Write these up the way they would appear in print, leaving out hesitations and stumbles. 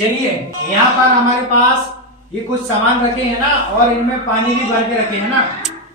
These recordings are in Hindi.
चलिए यहाँ पर हमारे पास ये कुछ सामान रखे हैं ना, और इनमें पानी भी भर के रखे हैं ना,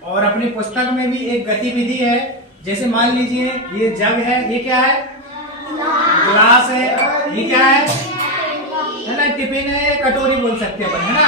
और अपनी पुस्तक में भी एक गतिविधि है। जैसे मान लीजिए ये जग है, ये क्या है? ग्लास है। ये क्या है ना? टिफिन है, कटोरी बोल सकते हैं अपन, है ना।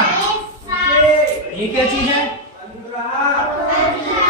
ये क्या चीज है?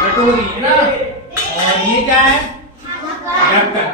कटोरी, है ना। और ये क्या है? ढक्कन।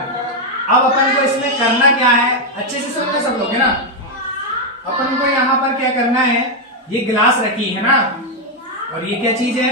अब अपन को इसमें करना क्या है, अच्छे से समझो सब लोग, है ना। अपन को यहाँ पर क्या करना है, ये गिलास रखी है ना, और ये क्या चीज है?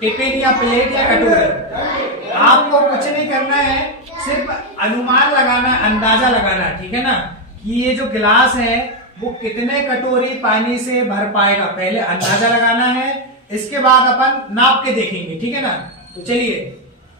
टिफिन या प्लेट या कटोरी। आपको कुछ नहीं करना है, सिर्फ अनुमान लगाना, अंदाजा लगाना, ठीक है ना, कि ये जो गिलास है वो कितने कटोरी पानी से भर पाएगा। पहले अंदाजा लगाना है, इसके बाद अपन नाप के देखेंगे, ठीक है ना। तो चलिए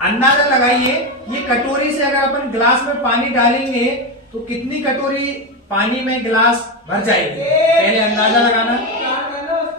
अंदाजा लगाइए, ये कटोरी से अगर अपन गिलास में पानी डालेंगे तो कितनी कटोरी पानी में गिलास भर जाएगी। पहले अंदाजा लगाना,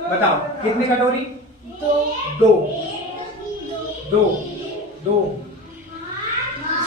बताओ कितनी कटोरी? दो।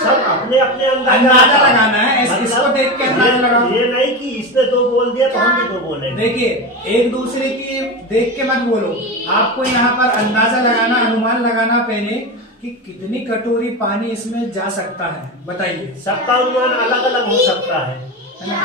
सब अपने अपने अंदाजा लगाना है, इसको देख के अंदाजा लगाओ। ये नहीं कि इसने दो बोल दिया तो हम भी दो बोलेंगे। देखिए एक दूसरे की देख के मत बोलो, आपको यहाँ पर अंदाजा लगाना, अनुमान लगाना पहले कि कितनी कटोरी पानी इसमें जा सकता है। बताइए। सबका अनुमान अलग अलग हो सकता है ना?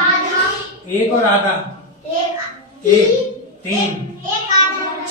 एक और आधा, एक, तीन।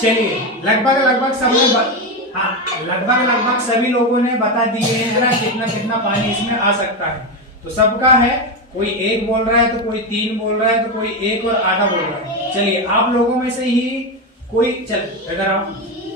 चलिए लगभग सबने लगभग सभी लोगों ने बता दिए हैं ना, कितना कितना पानी इसमें आ सकता है। तो सबका है, कोई एक बोल रहा है तो कोई तीन बोल रहा है तो कोई एक और आधा बोल रहा है। चलिए आप लोगों में से ही कोई, चल इधर आओ,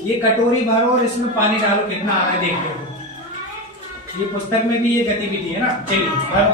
ये कटोरी भरो और इसमें पानी डालो, कितना आ रहा है देखते हो। ये पुस्तक में भी ये गतिविधि है ना। चलिए भरो,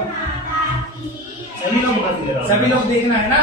सभी लोग देखना है ना।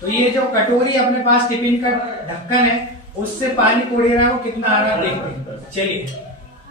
तो ये जो कटोरी अपने पास टिफिन का ढक्कन है, उससे पानी कोड़े रहा है, वो कितना आ रहा है देखते हैं। चलिए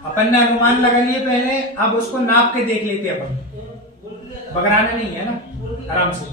अपन ने अनुमान लगा लिए पहले, अब उसको नाप के देख लेते अपन। बगराना नहीं है ना, आराम से।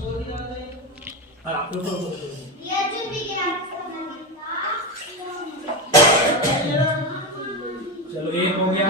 चलो एक हो गया,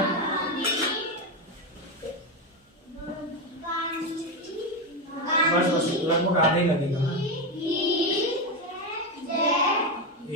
बस लगभग आधा ही लगेगा।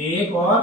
एक और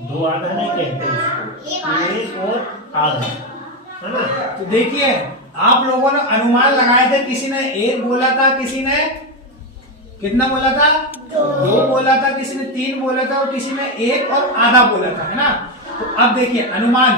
दो, आधा नहीं कहते उसको, एक और आधा, है ना। तो देखिए आप लोगों ने अनुमान लगाए थे, किसी ने एक बोला था, किसी ने कितना बोला था? दो बोला था, किसी ने तीन बोला था, और किसी ने एक और आधा बोला था, है ना। तो अब देखिए अनुमान,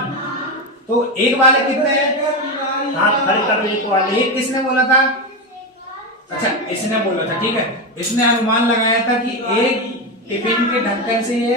तो एक वाले कितने हैं? हाथ खड़े करो, एक वाले। एक किसने बोला था? अच्छा इसने बोला था, ठीक है। इसने अनुमान लगाया था कि एक टिफिन के ढक्कन से ये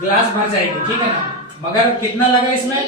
गिलास भर जाएगी, ठीक है ना। मगर कितना लगा इसमें?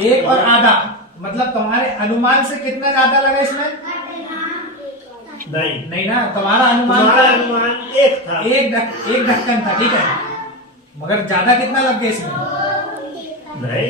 एक और आधा। मतलब तुम्हारे अनुमान से कितना ज्यादा लगा इसमें? नहीं ना, तुम्हारा अनुमान एक था, एक ढक्कन था, ठीक है। मगर ज्यादा कितना लग गया इसमें? नहीं,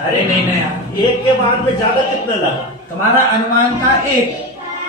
अरे नहीं यार, एक के बाद में ज्यादा कितना लगा? तुम्हारा अनुमान था एक,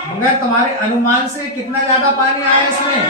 मगर तुम्हारे अनुमान से कितना ज्यादा पानी आया इसमें?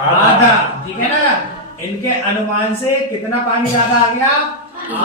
आधा, ठीक है ना। इनके अनुमान से कितना पानी ज्यादा आ गया?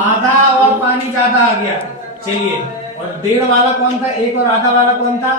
आधा, और पानी ज्यादा आ गया। चलिए, और डेढ़ वाला कौन था? एक और आधा वाला कौन था?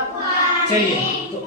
चलिए तो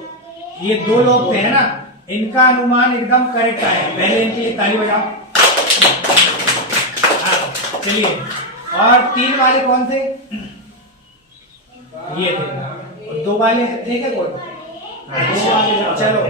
ये दो लोग थे, है ना, इनका अनुमान एकदम करेक्ट आया। पहले इनके लिए ताली बजाओ। चलिए, और तीन वाले कौन थे? ये थे। और दो वाले थे क्या कौन? चलो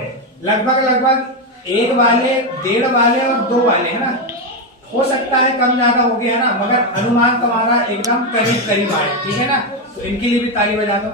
लगभग एक वाले, डेढ़ वाले और दो वाले, है ना। हो सकता है कम ज्यादा हो गया ना, मगर अनुमान तुम्हारा एकदम करीब आया, ठीक है ना। तो इनके लिए भी ताली बजा दो,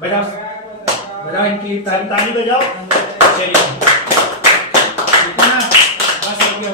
बजाओ इनके लिए ताली बजाओ। चलिए ठीक है ना, बस हो गया।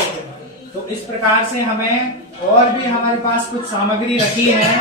तो इस प्रकार से हमें और भी हमारे पास कुछ सामग्री रखी है,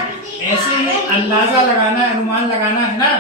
ऐसे ही अंदाजा लगाना है, अनुमान लगाना है ना,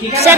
ठीक है ना।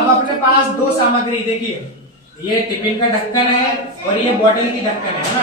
अब अपने पास दो सामग्री देखिए, ये टिफिन का ढक्कन है और ये बोतल की ढक्कन है ना।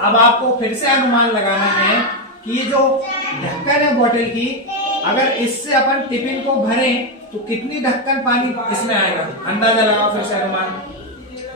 अब आपको फिर से अनुमान लगाना है कि ये जो ढक्कन है बोतल की, अगर इससे अपन टिफिन को भरें तो कितनी ढक्कन पानी इसमें आएगा। अंदाजा लगाओ, फिर से अनुमान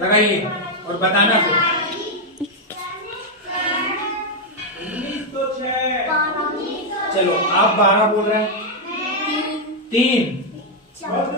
लगाइए और बताना फिर। चलो आप 12 बोल रहे हैं, 3 4।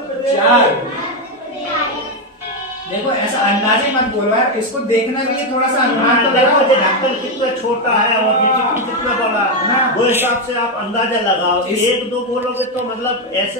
देखो ऐसा अंदाजे मत बोलो यार, इसको देखना भी है, थोड़ा सा अनुमान तो लगाओ। देखो ढक्कन कितना छोटा है और ये टिकली कितना बड़ा है ना, वो हिसाब से आप अंदाजा लगाओ। एक दो बोलोगे तो मतलब ऐसे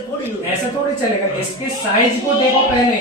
थोड़ी चलेगा। इसके साइज को देखो पहले,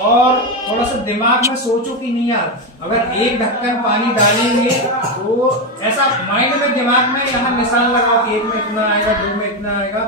और थोड़ा सा दिमाग में सोचो कि नहीं यार, अगर एक ढक्कन पानी डालेंगे तो ऐसा माइंड में दिमाग में यहाँ निशान लगाओ कि 1 में इतना आएगा, 2 में इतना आएगा,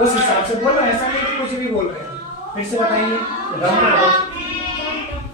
उस हिसाब से बोलो। ऐसा नहीं कि कुछ भी बोल रहे हैं। फिर से बताइए।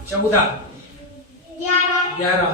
14, 11,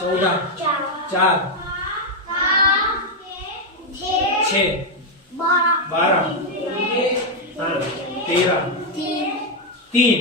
14, 4, 6, 12, 13, 3,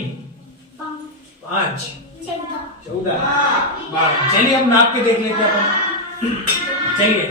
5, 14, 12। चलिए हम नाप के देख लेते हैं अपन। चलिए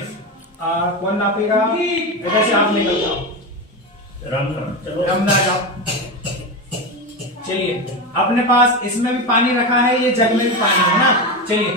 कौन नापेगा? इधर से आप निकल जाओ, रमना जाओ। चलिए अपने पास इसमें भी पानी रखा है, ये जग में भी पानी है ना। चलिए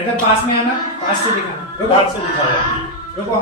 इधर पास में आना, पास से दिखाना। रुको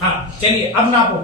हाँ चलिए अब नापो,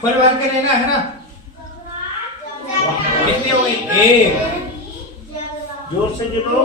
फुल भर के लेना है ना। कितनी हो गई? 1, जोर से गिनो। 2,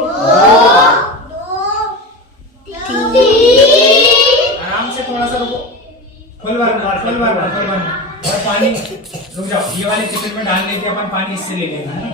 आराम से, थोड़ा सा रुको। फुल भरना। और पानी रुक जाओ, ये वाले चिकन में डाल लेके अपन पानी इससे ले लेना है ना।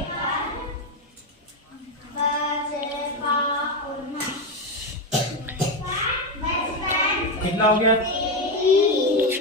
कितना हो गया?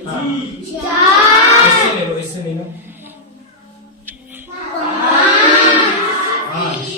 हाँ इससे ले लो। 5,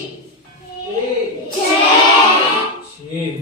6,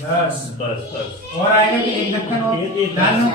10। बस और आएगा कि एक ढक्कन और डाल लो।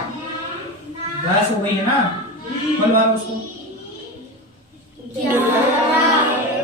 10 हो गई है ना। खुलवा लो उसको।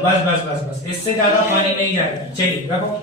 बस इससे ज्यादा पानी नहीं जाएगा। चलिए रखो।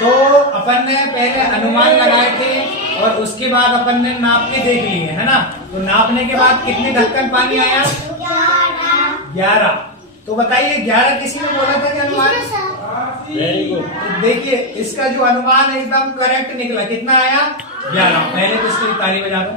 तो अपन ने पहले अनुमान लगाए थे और उसके बाद अपन ने नाप के देख लिए है ना। तो नापने के बाद कितने ढक्कन पानी आया? 11। तो बताइए 11 किसी ने बोला था कि अनुमान? Very good. तो देखिए इसका जो अनुमान एकदम करेक्ट निकला। कितना आया? 11। पहले तो इसके लिए ताली बजा दो।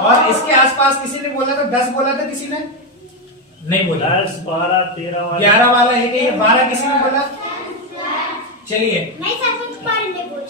और इसके आसपास किसी ने बोला था 10 बोला था, किसी ने नहीं बोला। 10, 12, 13 वाला 11 वाला है कि 12 किसी ने बोला? चलिए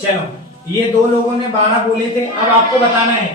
चलो, ये 2 लोगों ने 12 बोले थे। अब आपको बताना है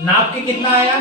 नाप के कितना आया?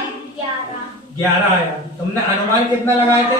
11 आया। तुमने अनुमान कितना लगाए थे?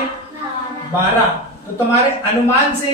12। तो तुम्हारे अनुमान से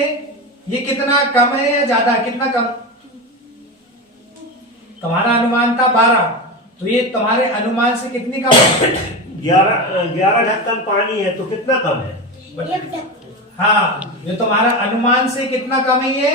ये कितना कम है या ज्यादा? कितना कम? तुम्हारा अनुमान था 12, तो ये तुम्हारे अनुमान से कितनी कम है? 11 ढक्कन पानी है तो कितना कम है? हाँ, ये तुम्हारा अनुमान से कितना कम है? ये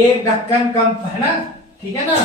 1 ढक्कन कम है ना। ठीक है ना।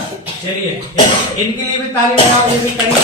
चलिए इनके लिए भी ताली बजाओ। ये भी करीब।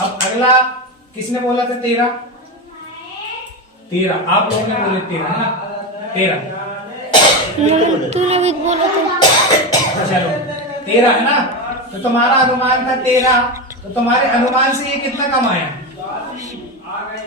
अब अगला किसने बोला था? 13। आप लोगों ने बोले 13 है ना। 13 तूने भी बोला था। चलो 13 है ना। तो तुम्हारा अनुमान था 13, तो तुम्हारे अनुमान से ये कितना कम आया?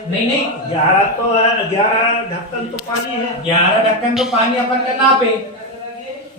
नहीं 11 तो है। 11 ढक्कन तो पानी है। 11 ढक्कन तो पानी अपन ने नापे,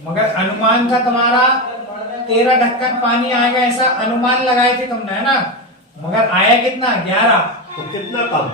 मगर अनुमान था तुम्हारा 13 ढक्कन पानी आएगा, ऐसा अनुमान लगाए थे तुमने है ना। मगर आया कितना? 11। तो कितना कम?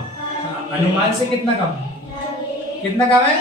अनुमान से कितना कम? कितना कम है?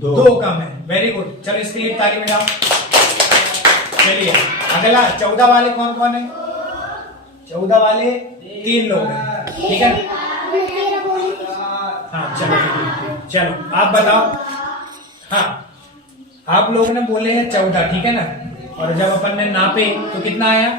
2 कम है। Very good. चलो इसके लिए ताली बजाओ। चलिए अगला 14 वाले कौन कौन है? 14 वाले 3 लोग हैं। ठीक है। हाँ चलो आप बताओ। हाँ आप लोगों ने बोले हैं 14, ठीक है ना। और जब अपन ने नापे तो कितना आया?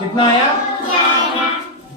कितना आया?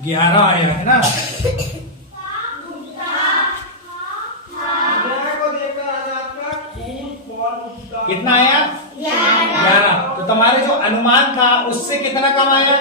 11 आया है ना। कितना आया? 11। तो तुम्हारे जो अनुमान था उससे कितना कम आया?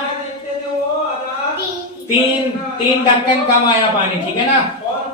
3 ढक्कन कम आया पानी। ठीक है ना।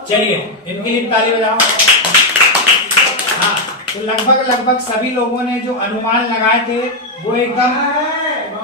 चलिए इनके लिए ताली बजाओ। हाँ तो लगभग लगभग सभी लोगों ने जो अनुमान लगाए थे वो एकदम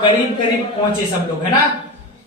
करीब करीब पहुंचे सब लोग, है ना।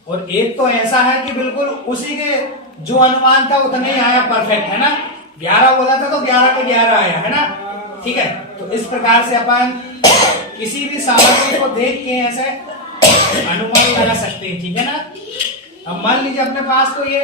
और एक तो ऐसा है कि बिल्कुल उसी के जो अनुमान था उतना ही आया, परफेक्ट, है ना। 11 बोला था तो 11 के 11 आया, है ना। ठीक है, तो इस प्रकार से अपन किसी भी सामग्री को देख के ऐसे अनुमान लगा सकते हैं, ठीक है ना। अब मान लीजिए अपने पास तो ये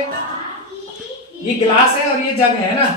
गिलास है और ये जग है ना।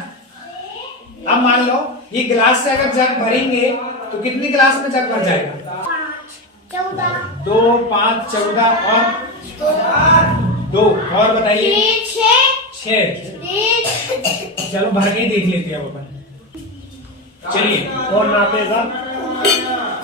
अब मान लो ये गिलास से अगर जग भरेंगे तो कितनी गिलास में जग भर जाएगा? 2, 5, 14 और 2 और बताइए 6। चलो भर के देख लेते हैं अब अपन। चलिए, कौन नापेगा?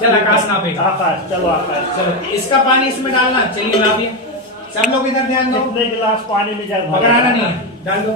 चल आकाश नापेगा। आकाश, चलो आकाश। चलो इसका पानी इसमें डालना, चलिए नापिए। सब लोग इधर ध्यान दो। कितने गिलास पानी में जग पकड़ाना नहीं है, डाल दो।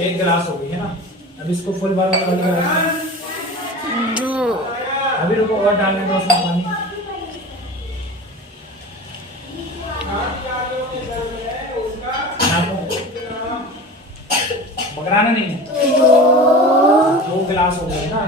1 गिलास हो गई है ना। अब इसको फुल भरो, अभी रुको और डालने दो उसमें पानी। पकड़ाना नहीं है। 2 गिलास हो गए ना।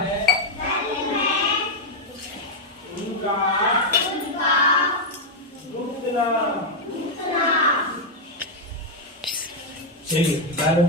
चलिए डालो,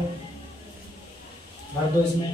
भर दो इसमें।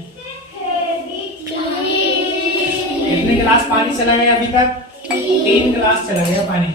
कितने गिलास पानी चला गया अभी तक? 3 गिलास चला गया पानी।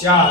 चार।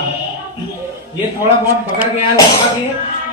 ये थोड़ा बहुत पकड़ गया लगभग। ये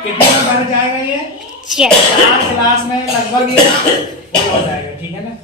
कितने में भर जाएगा? ये 4 गिलास में लगभग ये फुल हो जाएगा, ठीक है ना।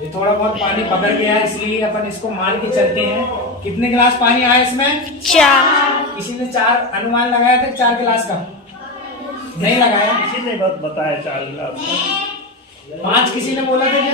ये थोड़ा बहुत पानी पकड़ गया इसलिए अपन इसको मान के चलते हैं। कितने गिलास पानी आया इसमें? 4। किसी ने 4 अनुमान लगाया था 4 गिलास का? नहीं लगाया। किसी ने बताया 4 गिलास। 5 किसी ने बोला था क्या?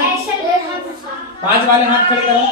5 वाले हाथ खड़े करो।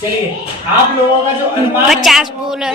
चलिए, आप लोगों का जो अनुमान 50 बोला।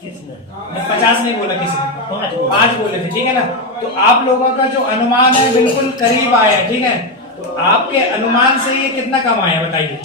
किसने? 50 नहीं बोला किसी ने, 5 बोले थे, ठीक है ना। तो आप लोगों का जो अनुमान है बिल्कुल करीब आया, ठीक है। तो आपके अनुमान से ये कितना कम आया बताइए?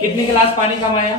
कितने गिलास पानी कम आया?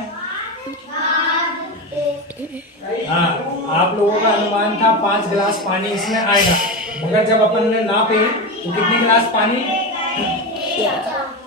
हाँ, आप लोगों का अनुमान था 5 गिलास पानी इसमें आएगा, मगर जब अपन ने नापे तो कितने गिलास पानी?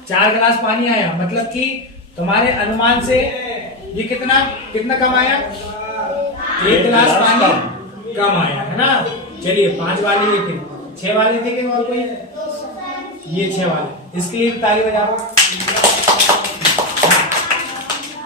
4 गिलास पानी आया। मतलब कि तुम्हारे अनुमान से ये कितना कम आया? 1 गिलास पानी कम आया, है ना। चलिए 5 वाले ये थे, 6 वाले थे क्या और कोई? ये 6 वाले, इसके लिए ताली बजाओ।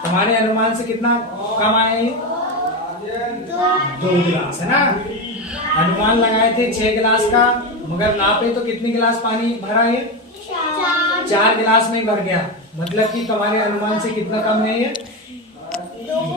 तुम्हारे अनुमान से कितना कम आया? ये 2 गिलास, है ना। अनुमान लगाए थे 6 गिलास का, मगर नापे तो कितने गिलास पानी भरा? ये 4 गिलास में भर गया। मतलब कि तुम्हारे अनुमान से कितना कम है? ये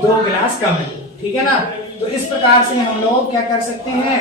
2 गिलास कम है, ठीक है ना। तो इस प्रकार से हम लोग क्या कर सकते हैं,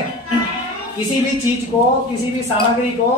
किसी भी चीज को, किसी भी सामग्री को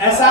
ऐसा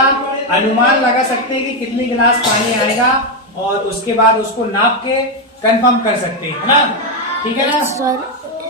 अनुमान लगा सकते हैं कि कितने गिलास पानी आएगा, और उसके बाद उसको नाप के कंफर्म कर सकते हैं, है ना। ठीक है ना।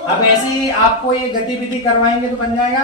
अब ऐसे ही आपको ये गतिविधि करवाएंगे तो बन जाएगा।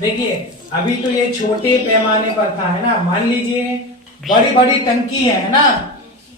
देखिए अभी तो ये छोटे पैमाने पर था, है ना। मान लीजिए बड़ी बड़ी टंकी है ना,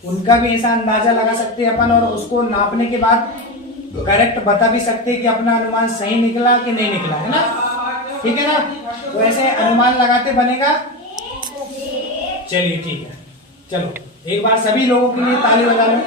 उनका भी ऐसा अंदाजा लगा सकते हैं अपन, और उसको नापने के बाद करेक्ट बता भी सकते हैं कि अपना अनुमान सही निकला कि नहीं निकला, है ना। ठीक है ना। तो ऐसे अनुमान लगाते बनेगा। चलिए ठीक है, चलो एक बार सभी लोगों के लिए ताली बजा लो,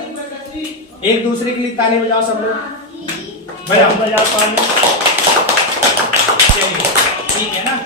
एक दूसरे के लिए ताली बजाओ सब लोग, बजाओ पानी। चलिए ठीक है ना।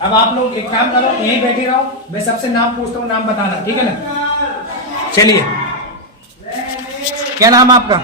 अब आप लोग एक काम करो, यहीं बैठे रहो, मैं सबसे नाम पूछता हूँ, नाम बताना, ठीक है ना। चलिए, क्या नाम आपका?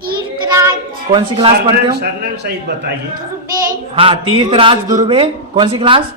तीर्थराज। कौन सी क्लास पढ़ते हो? सरनेम सहित बताइए। दुर्बे। हाँ, तीर्थराज दुर्बे। कौन सी क्लास?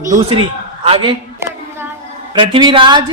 दूसरी। आगे? पृथ्वीराज।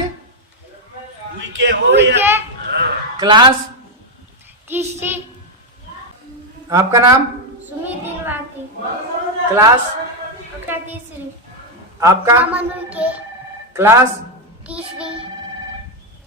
हो या क्लास? तीसरी। आपका नाम? सुमित दिलवाती। क्लास? तीसरी। आपका? मनुल के। क्लास? तीसरी।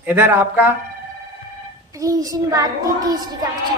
इधर आपका? प्रिंसिन बाती तीसरी कक्षा।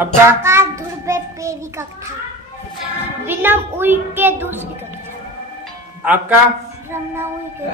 आपका? आकाश दुर्बे पहली कक्षा। विनम उइके दूसरी कक्षा। आपका? रमना हुई के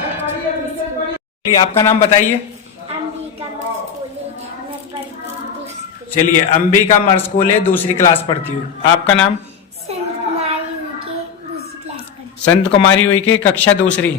चलिए आपका नाम बताइए। अंबिका कॉलेज में पढ़ती हूँ। चलिए अंबिका मर्स्कूल है, दूसरी क्लास पढ़ती हूँ। आपका नाम? संत कुमारी हुई के दूसरी क्लास पढ़ती संत कुमारी हुई के कक्षा दूसरी।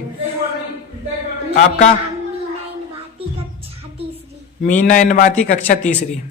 आपका? मीना इनवाती कक्षा तीसरी। मीना इनवाती कक्षा तीसरी।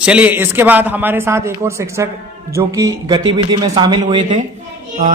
चलिए इसके बाद हमारे साथ एक और शिक्षक जो कि गतिविधि में शामिल हुए थे।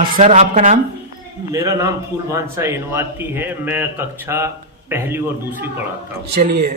सर आपका नाम? मेरा नाम फूलभांसा इनवाती है। मैं कक्षा पहली और दूसरी पढ़ाता हूँ। चलिए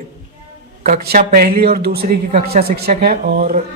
कक्षा पहली और दूसरी की कक्षा शिक्षक है और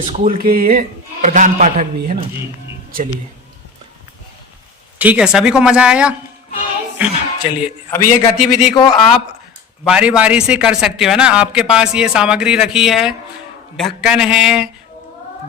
स्कूल के ये प्रधान पाठक भी है ना। जी। चलिए ठीक है, सभी को मजा आया? चलिए अब ये गतिविधि को आप बारी बारी से कर सकते हो है ना। आपके पास ये सामग्री रखी है, ढक्कन है,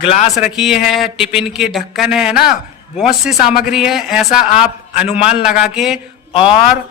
ग्लास रखी है, टिफिन के ढक्कन है ना, बहुत सी सामग्री है। ऐसा आप अनुमान लगा के और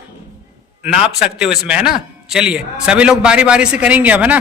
नाप सकते हो इसमें है ना। चलिए सभी लोग बारी बारी से करेंगे अब है ना।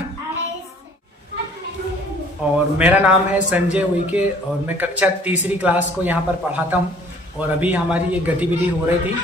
और मेरा नाम है संजय उइके और मैं कक्षा तीसरी क्लास को यहाँ पर पढ़ाता हूँ। और अभी हमारी ये गतिविधि हो रही थी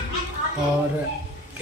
और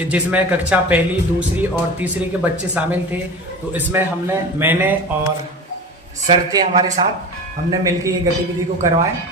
जिसमें कक्षा पहली, दूसरी और तीसरी के बच्चे शामिल थे। तो इसमें मैंने और सर थे हमारे साथ, हमने मिलकर ये गतिविधि को करवाए।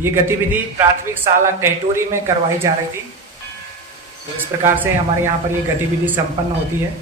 ये गतिविधि प्राथमिक शाला टेहटोरी में करवाई जा रही थी। तो इस प्रकार से हमारे यहाँ पर ये गतिविधि संपन्न होती है।